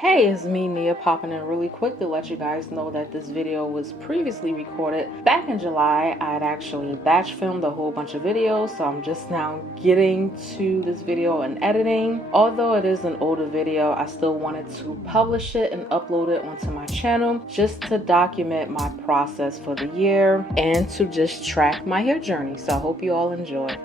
Hey, it's me, Nia, popping in really quick to let you guys know that this video was previously recorded back in July. I had actually batch filmed a whole bunch of videos, so I'm just now getting to this video and editing. Although it is an older video, I still wanted to publish it and upload it onto my channel just to document my process for the year and to just track my hair journey. So I hope you all enjoy.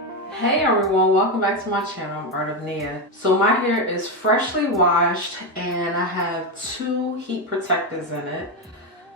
Hey everyone, welcome back to my channel. I'm Art of Nia. So my hair is freshly washed and I have two heat protectants in it.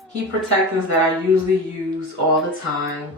Heat protectants that I usually use all the time,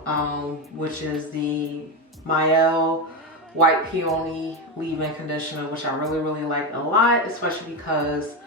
which is the Mielle White Peony leave-in conditioner, which I really like a lot, especially because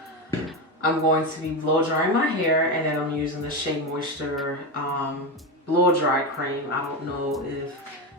I'm going to be blow drying my hair, and then I'm using the Shea Moisture blow dry cream. I don't know if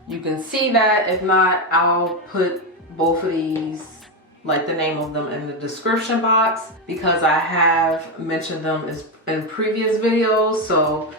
you can see that. If not, I'll put both of these, like the name of them, in the description box because I have mentioned them in previous videos. So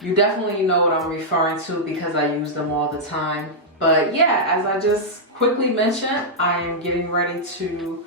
you definitely know what I'm referring to because I use them all the time. But yeah, as I just quickly mentioned, I am getting ready to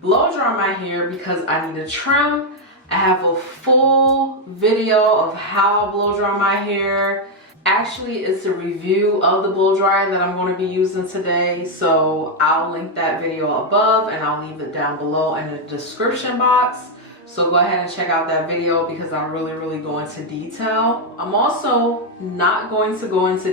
blow dry my hair because I need a trim. I have a full video of how I blow dry my hair. Actually, it's a review of the blow dryer that I'm going to be using today, so I'll link that video above and I'll leave it down below in the description box. So go ahead and check out that video because I really go into detail. I'm also not going to go into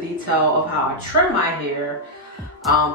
detail of how I trim my hair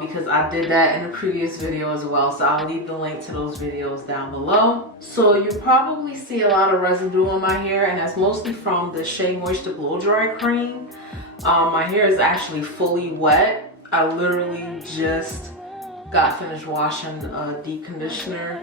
because I did that in a previous video as well, so I'll leave the link to those videos down below. So you probably see a lot of residue on my hair, and that's mostly from the Shea Moisture blow dry cream. My hair is actually fully wet. I literally just got finished washing a deep conditioner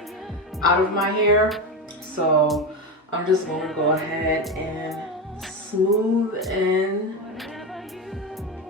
out of my hair, so I'm just going to go ahead and smooth in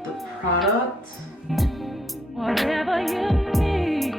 the product. Whatever you need,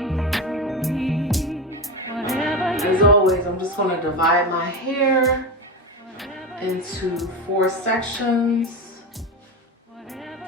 As always, I'm just going to divide my hair into 4 sections.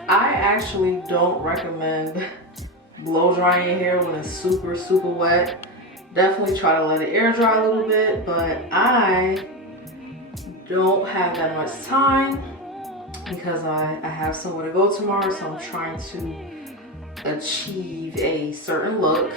I actually don't recommend blow drying your hair when it's super wet. Definitely try to let it air dry a little bit, but I don't have that much time because I have somewhere to go tomorrow, so I'm trying to achieve a certain look,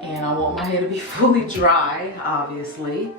and I want my hair to be fully dry, obviously.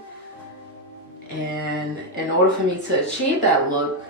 And in order for me to achieve that look,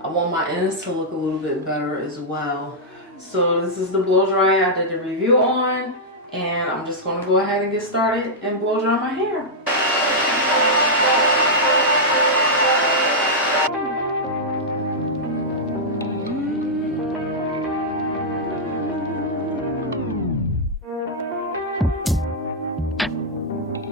I want my ends to look a little bit better as well. So this is the blow dryer I did the review on, and I'm just going to go ahead and get started and blow dry my hair.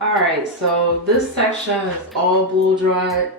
Alright, so this section is all blow dried.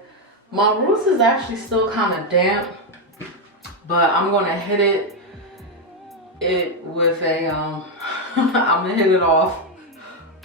My roots is actually still kind of damp, but I'm gonna hit it with a I'm gonna hit it off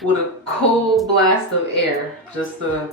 with a cold blast of air just to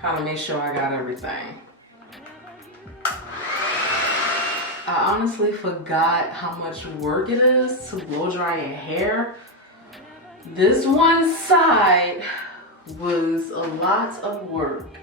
kind of make sure I got everything. I honestly forgot how much work it is to blow dry your hair. This one side was a lot of work.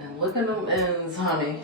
And look at them ends, honey.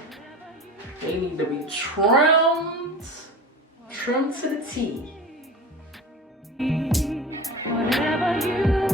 They need to be trimmed. Trimmed to the T. whatever you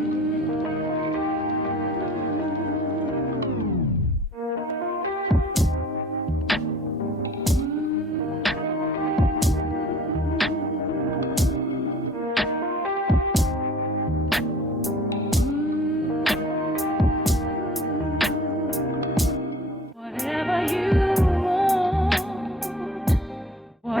want.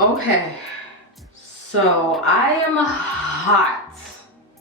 Okay, So I am hot.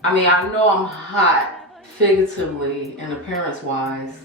I mean, I know I'm hot figuratively and appearance wise,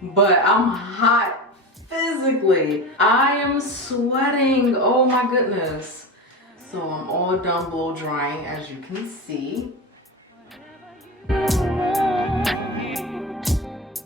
but I'm hot physically. I am sweating, oh my goodness. So I'm all done blow drying, as you can see.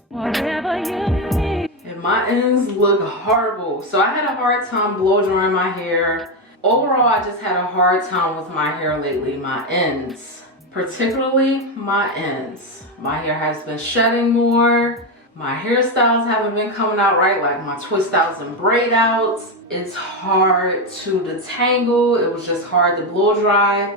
Whatever you need. And my ends look horrible. So I had a hard time blow drying my hair. Overall, I just had a hard time with my hair lately, my ends. Particularly my ends. My hair has been shedding more. My hairstyles haven't been coming out right, like my twist outs and braid outs. It's hard to detangle. It was just hard to blow dry.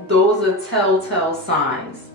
Those are telltale signs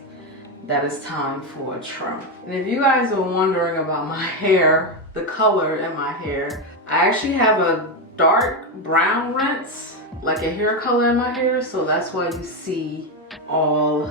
that it's time for a trim. And if you guys are wondering about my hair, the color in my hair, I actually have a dark brown rinse, like a hair color in my hair. So that's why you see all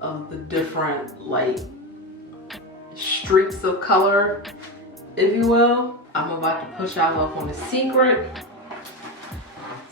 of the different like streaks of color, if you will. I'm about to push y'all up on a secret.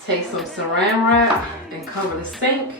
Take some saran wrap and cover the sink,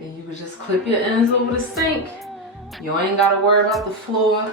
and you can just clip your ends over the sink. You ain't gotta worry about the floor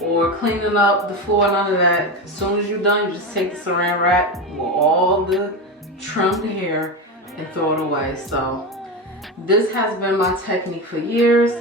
or cleaning up the floor, none of that. As soon as you're done, you just take the saran wrap with all the trimmed hair and throw it away. So this has been my technique for years.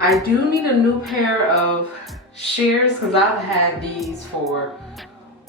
I do need a new pair of shears because I've had these for,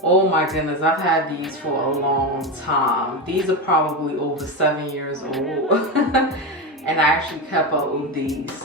oh my goodness, I've had these for a long time. These are probably over 7 years old. And I actually kept up with these.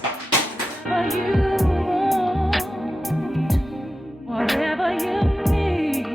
Whatever you need.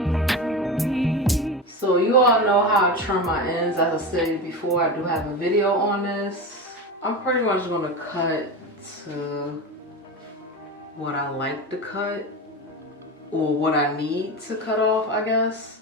So you all know how I trim my ends. As I said before, I do have a video on this. I'm pretty much gonna cut to what I like to cut, or what I need to cut off, I guess.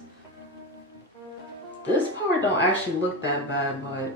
This part don't actually look that bad, but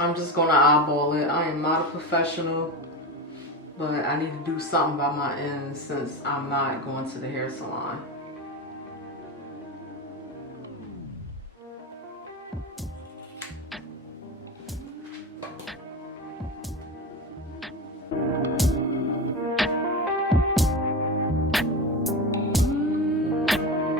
I'm just gonna eyeball it. I am not a professional, but I need to do something about my ends since I'm not going to the hair salon.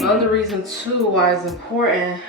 Another reason too why it's important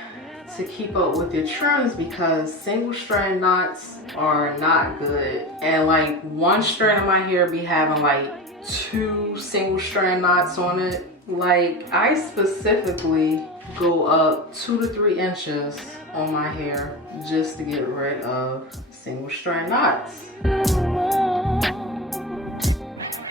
to keep up with your trims, because single strand knots are not good. And like one strand of my hair be having like 2 single strand knots on it. Like I specifically go up 2 to 3 inches on my hair just to get rid of single strand knots.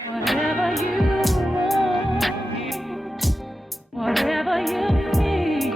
Whatever you want. Whatever you need.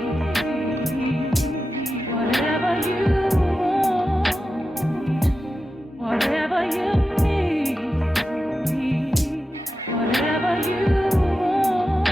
Whatever you want. Whatever you need. Whatever you want.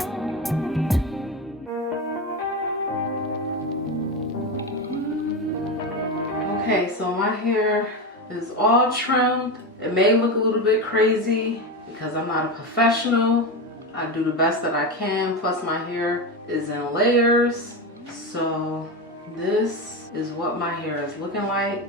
Okay, so my hair is all trimmed. It may look a little bit crazy because I'm not a professional. I do the best that I can, plus my hair is in layers. So this is what my hair is looking like.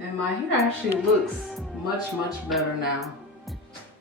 And my hair actually looks much better now.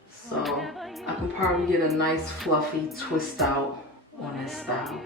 So I can probably get a nice fluffy twist out on this style.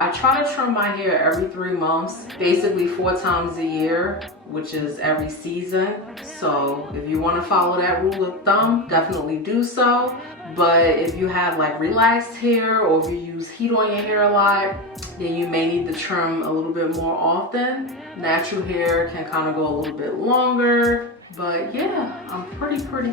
I try to trim my hair every 3 months, basically 4 times a year, which is every season. So if you want to follow that rule of thumb, definitely do so. But if you have like relaxed hair, or if you use heat on your hair a lot, then you may need to trim a little bit more often. Natural hair can kind of go a little bit longer. But yeah, I'm pretty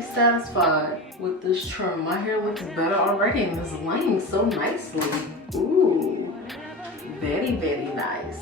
satisfied with this trim. My hair looks better already and it's laying so nicely. Ooh, very nice.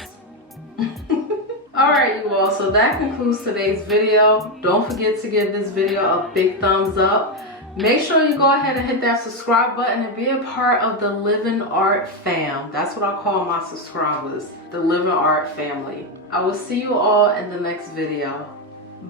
Alright you all, so that concludes today's video. Don't forget to give this video a big thumbs up. Make sure you go ahead and hit that subscribe button and be a part of the Living Art fam. That's what I call my subscribers, the Living Art family. I will see you all in the next video.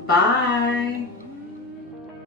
Bye.